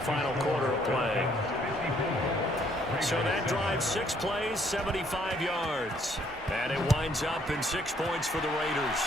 Final quarter of play. So that drive, 6 plays, 75 yards. And it winds up in 6 points for the Raiders.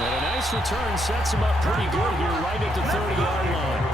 And a nice return sets him up pretty good here right at the 30-yard line.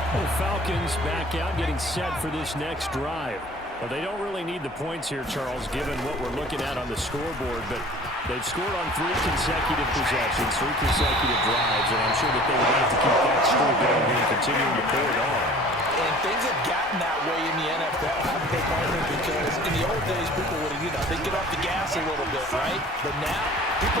The Falcons back out, getting set for this next drive. Well, they don't really need the points here, Charles, given what we're looking at on the scoreboard, but they've scored on 3 consecutive possessions, 3 consecutive drives, and I'm sure that they would like to keep that streak going here and continuing to pour it on. And things have gotten that way in the NFL, haven't they, partner? Because in the old days, people would have, they'd get off the gas a little bit, right? But now, people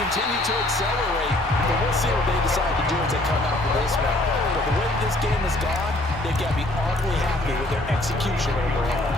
continue to accelerate, but we'll see what they decide to do as they come out for this one. But the way this game has gone, they've got to be awfully happy with their execution overall.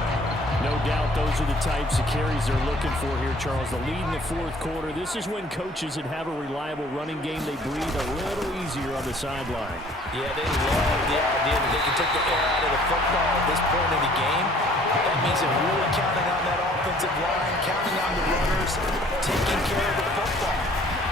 No doubt those are the types of carries they're looking for here, Charles. The lead in the 4th quarter. This is when coaches that have a reliable running game, they breathe a little easier on the sideline. Yeah, they love the idea that they can take the air out of the football at this point of the game. That means they're really counting on that offensive line, counting on the runners, taking care of the football.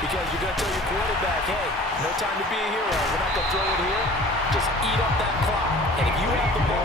Because you're going to tell your quarterback, hey, no time to be a hero. We're not going to throw it here. Just eat up that clock. And if you have the ball,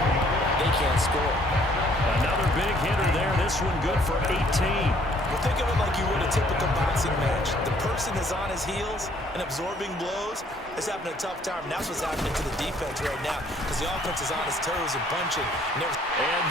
they can't score. Another big hitter there. This one good for 18. Well, think of it like you would a typical boxing match. The person is on his heels and absorbing blows is having a tough time. And that's what's happening to the defense right now because the offense is on his toes and punching. And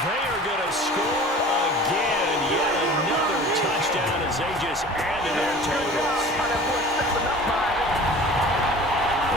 they are going to score again. Yet another touchdown as they just added their totals.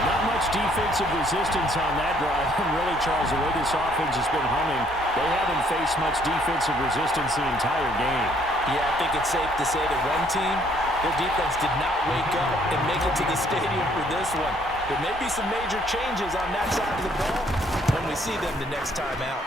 Not much defensive resistance on that drive. And really, Charles, the way this offense has been humming, they haven't faced much defensive resistance the entire game. Yeah, I think it's safe to say that one team, their defense did not wake up and make it to the stadium for this one. There may be some major changes on that side of the ball when we see them the next time out.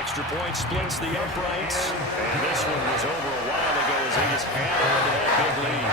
Extra point splits the uprights. And this one was over a while ago as they just had on to that big lead.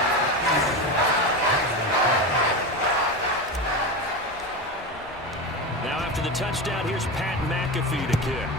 Now after the touchdown, here's Pat McAfee to kick.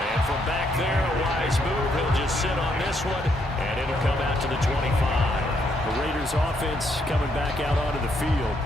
And from back there, a wise move. He'll just sit on this one, and it'll come out to the 25. The Raiders offense coming back out onto the field.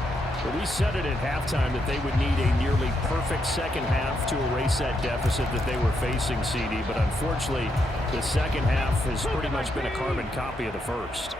But we said it at halftime that they would need a nearly perfect second half to erase that deficit that they were facing, CD. But unfortunately, the second half has pretty much been a carbon copy of the first.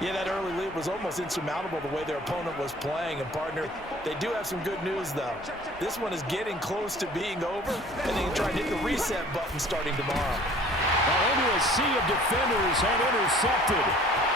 Yeah, that early lead was almost insurmountable the way their opponent was playing. And, partner, they do have some good news, though. This one is getting close to being over, and they can try and hit the reset button starting tomorrow. Into a sea of defenders and intercepted.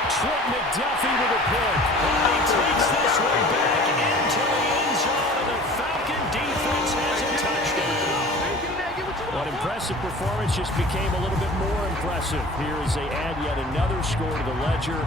Trent McDuffie with a pick. He takes this one back into the end zone, and the Falcon defense has a touchdown. What impressive performance just became a little bit more impressive here as they add yet another score to the ledger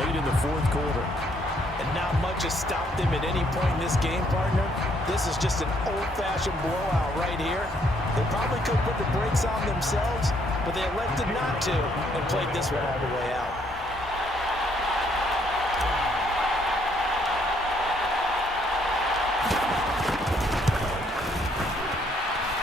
late in the 4th quarter. And not much has stopped them at any point in this game, partner. This is just an old-fashioned blowout right here. They probably could put the brakes on themselves, but they elected not to and played this one all the way out.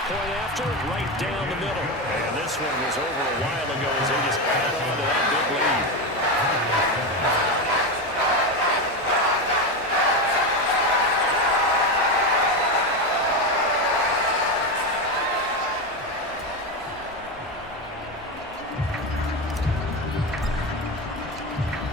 Point after, right down the middle. And this one was over a while ago as they just add on to that big lead.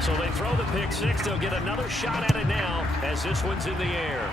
So they throw the pick six. They'll get another shot at it now as this one's in the air.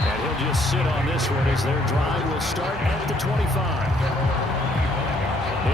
And he'll just sit on this one as their drive will start at the 25.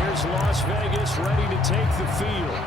Here's Las Vegas ready to take the field.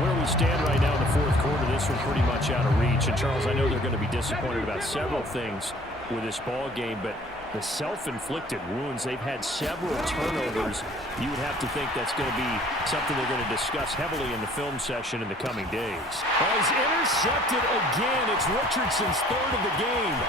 Where we stand right now in the 4th quarter, this one pretty much out of reach. And, Charles, I know they're going to be disappointed about several things with this ball game, but the self-inflicted wounds, they've had several turnovers. You would have to think that's going to be something they're going to discuss heavily in the film session in the coming days. He's intercepted again. It's Richardson's 3rd of the game.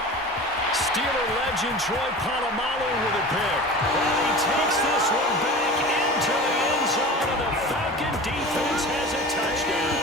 Steeler legend Troy Polamalu with a pick. And he takes this one back into the end zone, and the Falcon defense has a touchdown.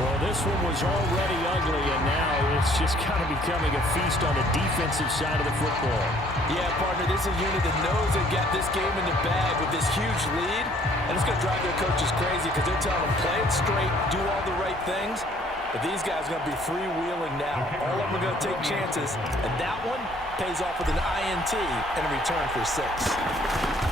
Well, this this one was already ugly, and now it's just kind of becoming a feast on the defensive side of the football. Yeah, partner, this is a unit that knows they've got this game in the bag with this huge lead, and it's going to drive their coaches crazy because they're telling them, play it straight, do all the right things. But these guys are going to be freewheeling now. All of them are going to take chances, and that one pays off with an INT and a return for 6.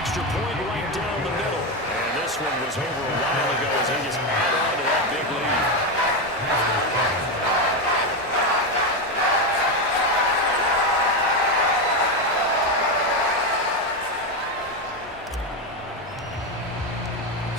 Extra point right down the middle. And this one was over a while ago as they just add on to that big lead.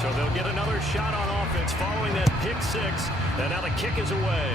So they'll get another shot on offense following that pick 6. And now the kick is away.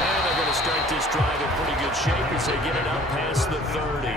And they're going to start this drive in pretty good shape as they get it up past the 30.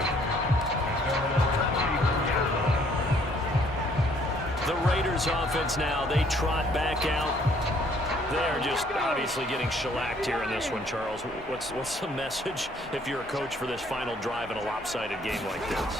The Raiders offense now, they trot back out. They're just obviously getting shellacked here in this one, Charles. What's the message if you're a coach for this final drive in a lopsided game like this?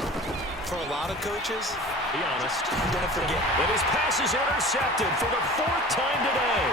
For a lot of coaches, be honest, I'm going to forget. And his pass is intercepted for the 4th time today.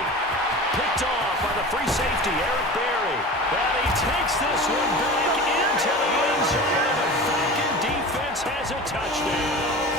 Picked off by the free safety, Eric Berry. And he takes this one back into the end zone. And the Falcon defense has a touchdown.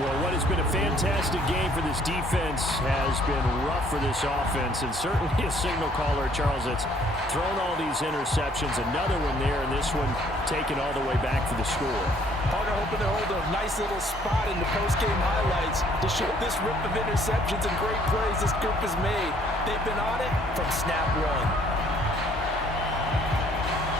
Well, what has been a fantastic game for this defense has been rough for this offense, and certainly a signal caller, Charles, that's thrown all these interceptions. Another one there, and this one taken all the way back for the score. Partner hoping to hold a nice little spot in the post-game highlights to show this rip of interceptions and great plays this group has made. They've been on it from snap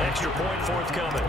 1. Extra point forthcoming.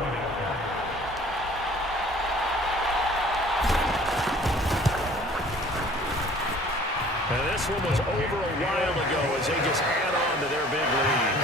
And this one was over a while ago as they just add on to their big lead.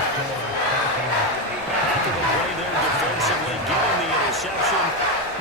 After the play there defensively, getting the interception,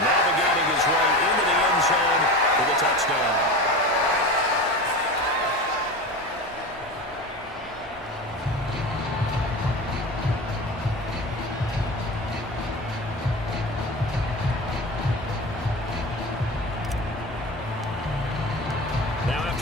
navigating his way into the end zone for the touchdown.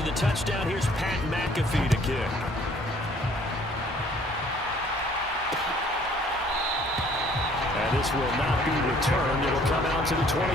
The touchdown, here's Pat McAfee to kick. And this will not be returned. It will come out to the 25.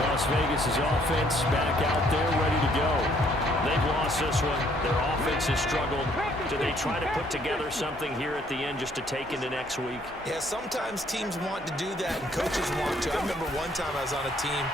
Las Vegas' offense back out there ready to go. They've lost this one. Their offense has struggled. Do they try to put together something here at the end just to take into next week? Yeah, sometimes teams want to do that and coaches want to. I remember one time I was on a team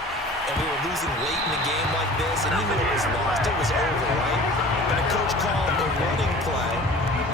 and we were losing late in the game like this, and you knew it was lost. It was over, right? And the coach called a running play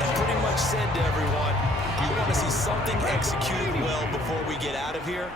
and pretty much said to everyone, I want to see something executed well before we get out of here.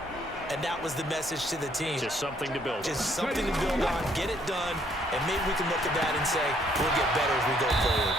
And that was the message to the team. Just something to build on. Just something to build on, get it done, and maybe we can look at that and say, we'll get better as we go forward.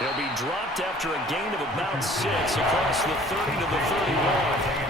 They'll be dropped after a gain of about 6 across the 30 to the 31.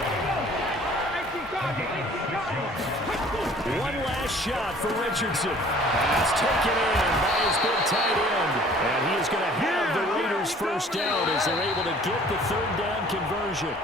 One last shot for Richardson. That's taken in by his big tight end. And he is going to have the Raiders first down as they're able to get the 3rd down conversion.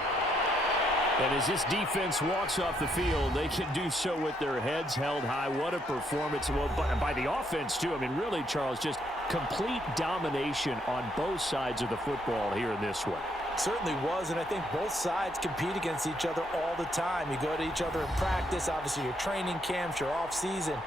And as this defense walks off the field, they can do so with their heads held high. What a performance. Well, by the offense, too. I mean, really, Charles, just complete domination on both sides of the football here in this one. Certainly was, and I think both sides compete against each other all the time. You go to each other in practice, obviously your training camps, your off-season.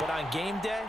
But on game day,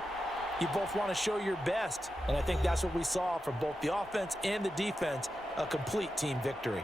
you both want to show your best. And I think that's what we saw from both the offense and the defense, a complete team victory.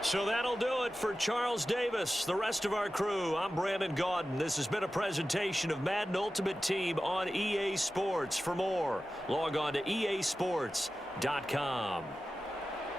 So that'll do it for Charles Davis, the rest of our crew. I'm Brandon Gaudin. This has been a presentation of Madden Ultimate Team on EA Sports. For more, log on to easports.com.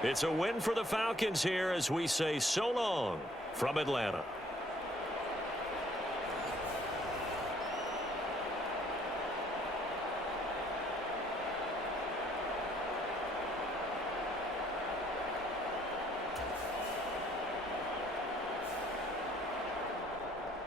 It's a win for the Falcons here as we say so long from Atlanta.